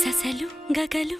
ససలు గగలు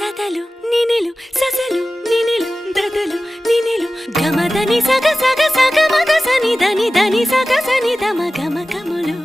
దదలు నినిలు ససలు నినిలు దదలు నినిలు గమదని సగ సగ సగ మగ సని దని దని సగ సని దమ గమ గములు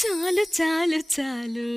చాలు చాలు చాలు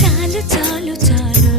చాలు చాలు చాలు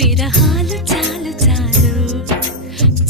విరహాలు చాలు చాలు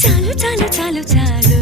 చాలు చాలు చాలు చాలు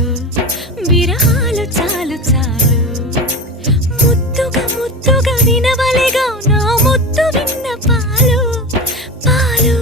విరహాలు చాలు చాలు ముద్దుగా ముద్దుగా వినవలిగా నా ముద్దు విన్న పాలు పాలు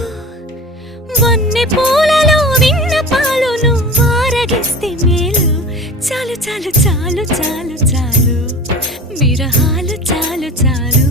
వన్నె పూలలో విన్న పాలు నువ్వు ఆరగిస్తే మేలు చాలు చాలు చాలు చాలు చాలు విరహాలు చాలు చాలు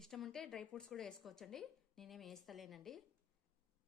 ఇష్టం ఉంటే డ్రై ఫ్రూట్స్ కూడా వేసుకోవచ్చండి. నేనేమి వేస్తలేనండి,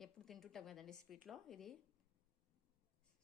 ఎప్పుడు తింటుంటాం కదండి స్వీట్లో. ఇది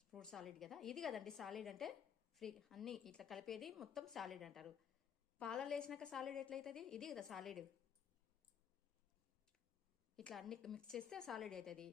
ఫ్రూట్ సాలిడ్ కదా, ఇది కదండి సాలిడ్ అంటే. ఫ్రీ అన్నీ ఇట్లా కలిపేది మొత్తం సాలిడ్ అంటారు. పాలలో వేసినాక సాలిడ్ ఎట్లయితుంది? ఇది కదా సాలిడ్. ఇట్లా అన్ని మిక్స్ చేస్తే సాలిడ్ అవుతుంది.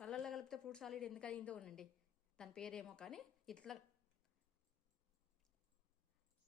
పళ్ళల్లో కలిపితే ఫ్రూట్ సాలిడ్ ఎందుకు అయిందో ఉండండి, దాని పేరేమో. కానీ ఇట్లా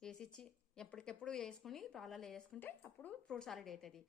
వేసిచ్చి ఎప్పటికెప్పుడు వేసుకుని పాలలో వేసుకుంటే అప్పుడు ఫ్రూట్ సాలిడ్ అవుతుంది.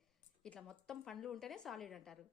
ఇట్లా మొత్తం పండ్లు ఉంటేనే సాలిడ్ అంటారు.